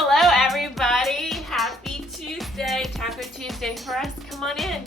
Hello everybody, happy Tuesday, Taco Tuesday for us. Come on in.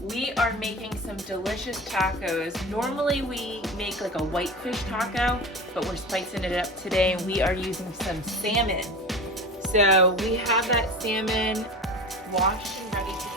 We are making some delicious tacos. Normally we make like a whitefish taco, but we're spicing it up today and we are using some salmon. So we have that salmon washed and ready to go.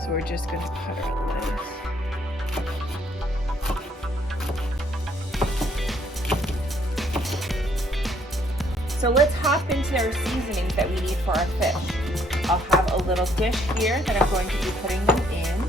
So we're just going to cut our lettuce. So let's hop into our seasonings that we need for our fish. I'll have a little dish here that I'm going to be putting them in.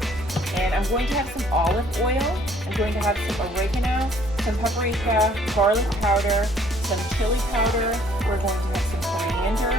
And I'm going to have some olive oil. I'm going to have some oregano, some paprika, garlic powder, some chili powder. We're going to have some coriander,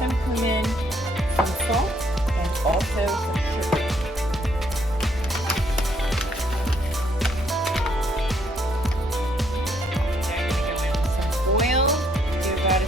some cumin, some salt, and also some sugar.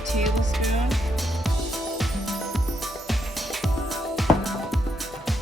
Tablespoon,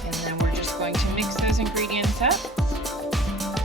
and then we're just going to mix those ingredients up,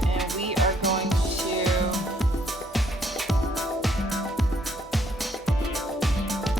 and we are going to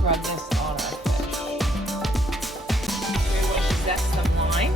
rub this on our fish. We will zest some lime.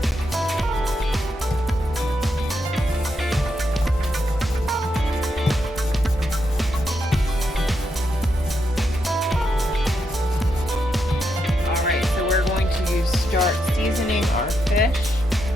Start seasoning our fish.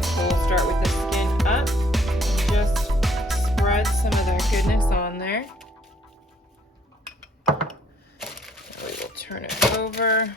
So we'll start with the skin up. Just spread some of that goodness on there. We will turn it over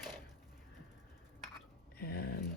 and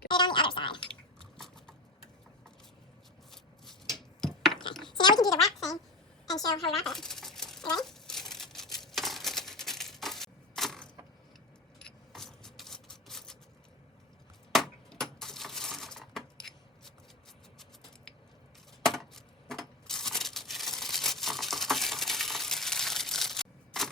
get it on the other side. Okay, so now we can do the wrap thing and show how we wrap it. You ready?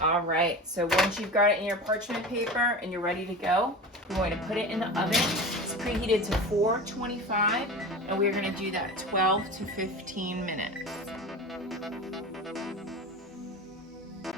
all right, so once you've got it in your parchment paper and you're ready to go, we're going to put it in the oven. It's preheated to 425, and we're going to do that 12 to 15 minutes.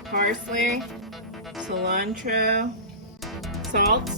Parsley, cilantro, salt,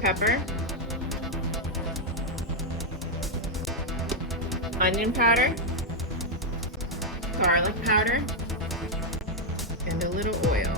pepper, onion powder, garlic powder, and a little oil.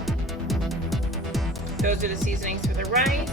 Those are the seasonings for the rice.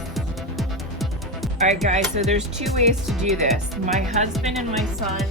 All right, guys, so there's two ways to do this. My husband and my son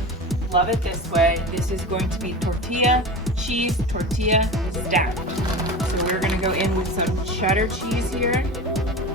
love it this way. This is going to be tortilla cheese, tortilla stacked. So we're gonna go in with some cheddar cheese here.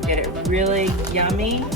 Get it really yummy,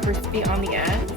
crispy on the ends.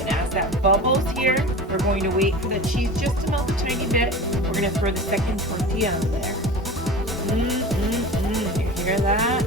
And as that bubbles here, we're going to wait for the cheese just to melt a tiny bit. We're gonna throw the second tortilla on there. You hear that?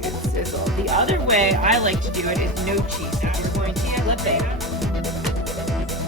Good sizzle. The other way I like to do it is no cheese. Now we're going to flip it.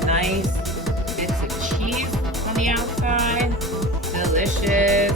Nice bits of cheese on the outside. Delicious.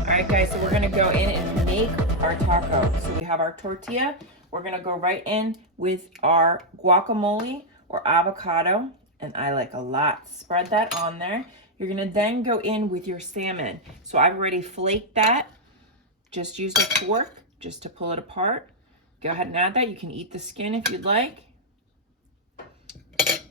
Alright guys, so we're going to go in and make our taco. So we have our tortilla. We're going to go right in with our guacamole or avocado. And I like a lot. Spread that on there. You're going to then go in with your salmon. So I've already flaked that. Just use a fork just to pull it apart. Go ahead and add that. You can eat the skin if you'd like.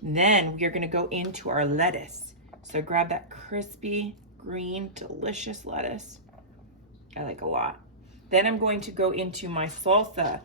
And then we're going to go into our lettuce. So grab that crispy, green, delicious lettuce. I like a lot. Then I'm going to go into my salsa.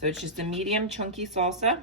So it's just a medium chunky salsa.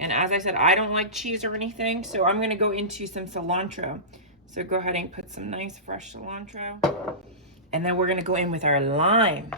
And as I said, I don't like cheese or anything, so I'm going to go into some cilantro. So go ahead and put some nice fresh cilantro. And then we're going to go in with our lime.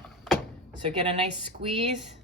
So get a nice squeeze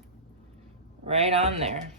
right on there.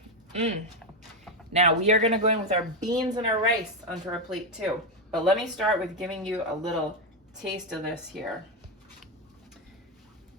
Now we are gonna go in with our beans and our rice onto our plate too. But let me start with giving you a little taste of this here.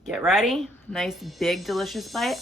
Get ready. Nice, big, delicious bite.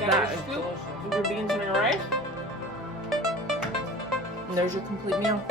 That is delicious. Your beans and your rice. And there's your complete meal.